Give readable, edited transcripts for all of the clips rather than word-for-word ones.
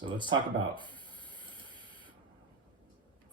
So let's talk about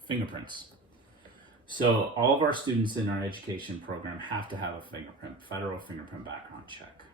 fingerprints. So all of our students in our education program have to have a federal fingerprint background check.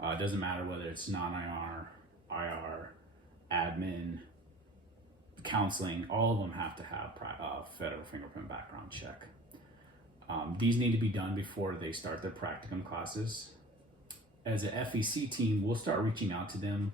It doesn't matter whether it's non-IR, IR, admin, counseling, all of them have to have federal fingerprint background check. These need to be done before they start their practicum classes. As an FEC team, we'll start reaching out to them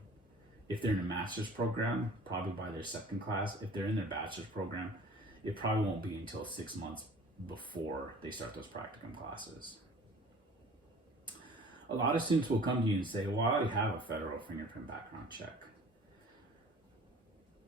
if they're in a master's program, probably by their second class. If they're in their bachelor's program, it probably won't be until 6 months before they start those practicum classes. A lot of students will come to you and say, well, I already have a federal fingerprint background check.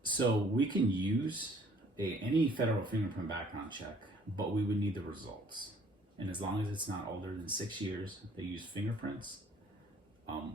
So we can use any federal fingerprint background check, but we would need the results. And as long as it's not older than 6 years, they use fingerprints.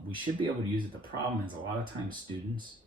We should be able to use it. The problem is a lot of times students,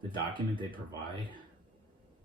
the document they provide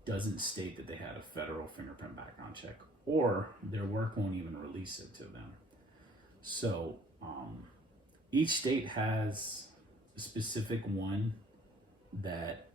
doesn't state that they had a federal fingerprint background check, or their work won't even release it to them. So each state has a specific one that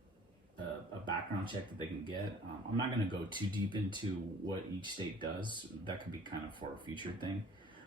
a background check that they can get. I'm not going to go too deep into what each state does. That could be kind of for a future thing.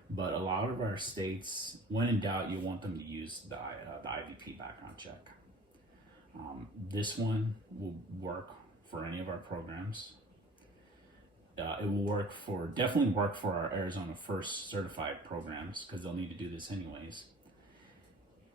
But a lot of our states, when in doubt, you want them to use the IVP background check. This one will work for any of our programs. It will definitely work for our Arizona First certified programs, because they'll need to do this anyways.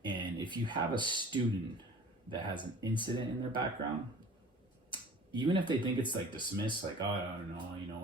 And if you have a student that has an incident in their background, even if they think it's like dismissed, like, oh, I don't know,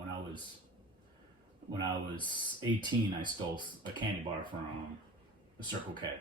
when I was 18, I stole a candy bar from a Circle K,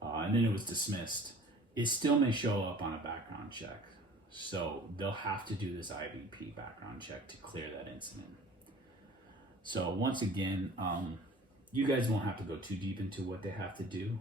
and then it was dismissed. It still may show up on a background check. So they'll have to do this IVP background check to clear that incident. So once again, you guys won't have to go too deep into what they have to do.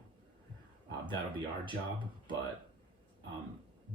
That'll be our job. But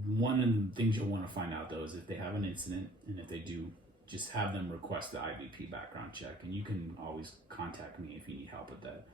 one of the things you'll want to find out, though, is if they have an incident, and if they do, just have them request the IVP background check. And you can always contact me if you need help with that,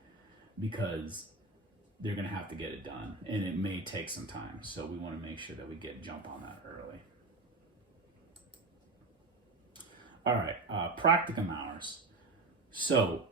because they're going to have to get it done, and it may take some time. So we want to make sure that we jump on that early. All right, practicum hours. So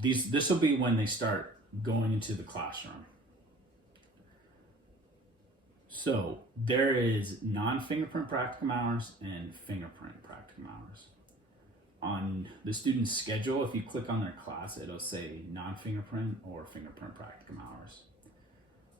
this will be when they start going into the classroom. So there is non-fingerprint practicum hours and fingerprint practicum hours. On the student's schedule, if you click on their class, it'll say non-fingerprint or fingerprint practicum hours.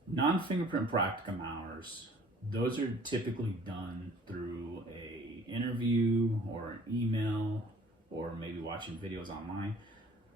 Non-fingerprint practicum hours, those are typically done through a interview or an email, or maybe watching videos online.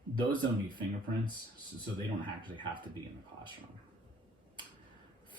Those don't need fingerprints, so they don't actually have to be in the classroom.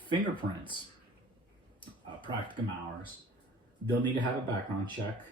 Fingerprints, practicum hours, they'll need to have a background check,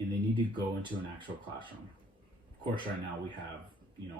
and they need to go into an actual classroom. Of course, right now we have,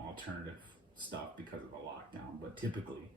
alternative stuff because of the lockdown, but typically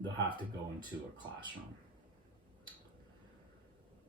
they'll have to go into a classroom.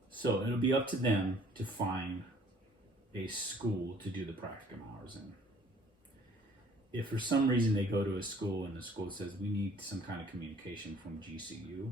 So it'll be up to them to find a school to do the practicum hours in. If for some reason they go to a school and the school says we need some kind of communication from GCU,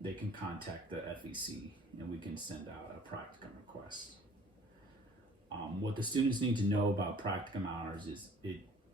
they can contact the FEC and we can send out a practicum request. What the students need to know about practicum hours is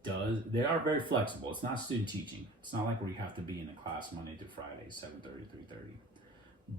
they are very flexible. It's not student teaching. It's not like where you have to be in a class Monday through Friday, 7:30 to 3:30.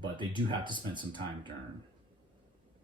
But they do have to spend some time during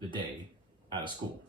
the day at a school.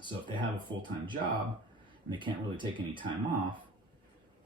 So if they have a full-time job and they can't really take any time off,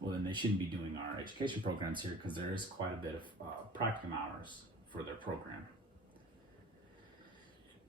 well, then they shouldn't be doing our education programs here, because there is quite a bit of practicum hours for their program.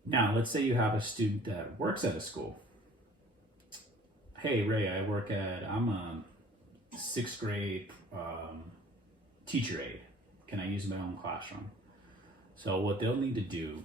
Now, let's say you have a student that works at a school. Hey, Ray, I'm a 6th grade teacher aide. Can I use my own classroom? So what they'll need to do,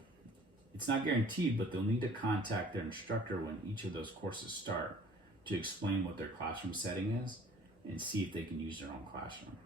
it's not guaranteed, but they'll need to contact their instructor when each of those courses start to explain what their classroom setting is and see if they can use their own classroom.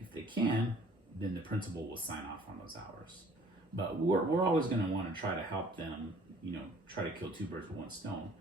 If they can, then the principal will sign off on those hours. But we're always going to want to try to help them, try to kill two birds with one stone.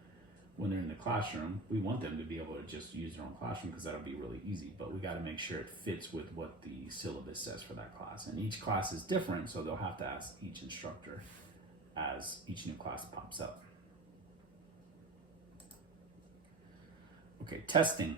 when they're in the classroom, we want them to be able to just use their own classroom because that'll be really easy. But we got to make sure it fits with what the syllabus says for that class. And each class is different, so they'll have to ask each instructor as each new class pops up. Okay, testing.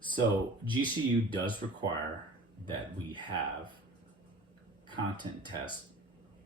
So GCU does require that we have content tests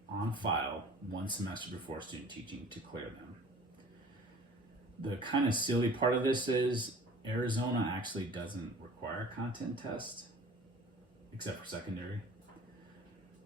on file one semester before student teaching to clear them. The kind of silly part of this is Arizona actually doesn't require content tests except for secondary.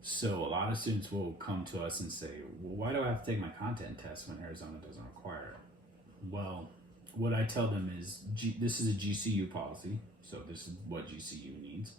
So a lot of students will come to us and say, well, why do I have to take my content test when Arizona doesn't require it? Well, what I tell them is this is a GCU policy, so this is what GCU needs.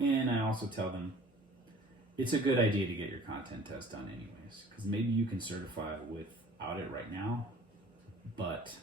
And I also tell them it's a good idea to get your content test done anyways, because maybe you can certify without it right now, but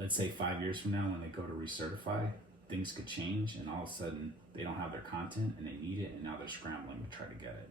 let's say 5 years from now when they go to recertify, things could change and all of a sudden they don't have their content and they need it and now they're scrambling to try to get it.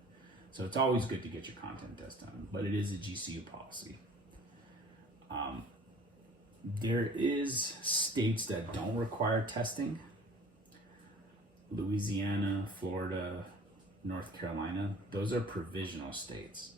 So it's always good to get your content test done, but it is a GCU policy. There is states that don't require testing. Louisiana, Florida, North Carolina, those are provisional states,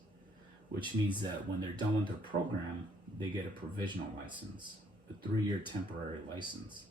which means that when they're done with their program, they get a provisional license, a 3-year temporary license.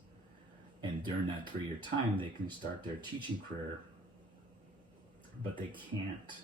And during that 3-year time, they can start their teaching career, but they can't.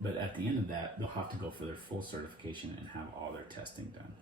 But at the end of that, they'll have to go for their full certification and have all their testing done.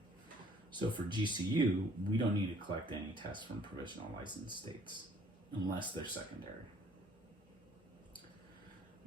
So for GCU, we don't need to collect any tests from provisional license states unless they're secondary.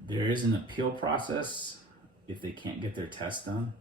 There is an appeal process if they can't get their test done.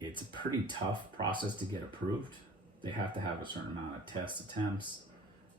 It's a pretty tough process to get approved. They have to have a certain amount of test attempts.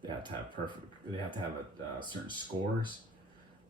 They have to have certain scores.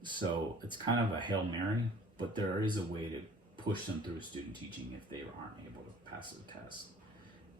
So it's kind of a Hail Mary, but there is a way to push them through student teaching if they aren't able to pass the test.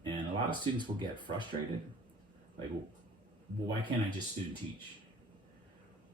And a lot of students will get frustrated. Like, well, why can't I just student teach?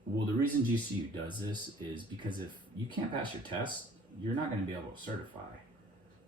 Well, the reason GCU does this is because if you can't pass your test, you're not going to be able to certify.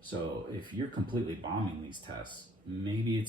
So if you're completely bombing these tests, maybe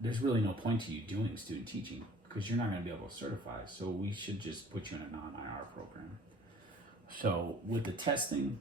there's really no point to you doing student teaching because you're not going to be able to certify. So we should just put you in a non-IR program. So with the testing,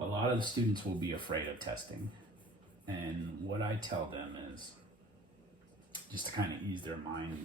a lot of the students will be afraid of testing. And what I tell them is, just to kind of ease their mind,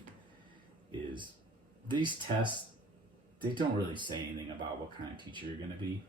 is these tests, they don't really say anything about what kind of teacher you're going to be.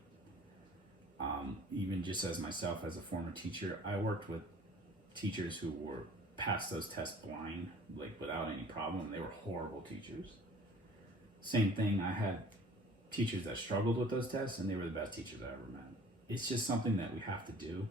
Even just as myself, as a former teacher, I worked with teachers who were passed those tests blind, like without any problem. They were horrible teachers. Same thing, I had teachers that struggled with those tests and they were the best teachers I ever met. It's just something that we have to do.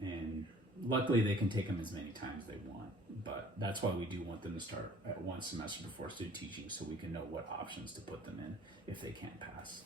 And luckily they can take them as many times as they want, but that's why we do want them to start at one semester before student teaching so we can know what options to put them in if they can't pass.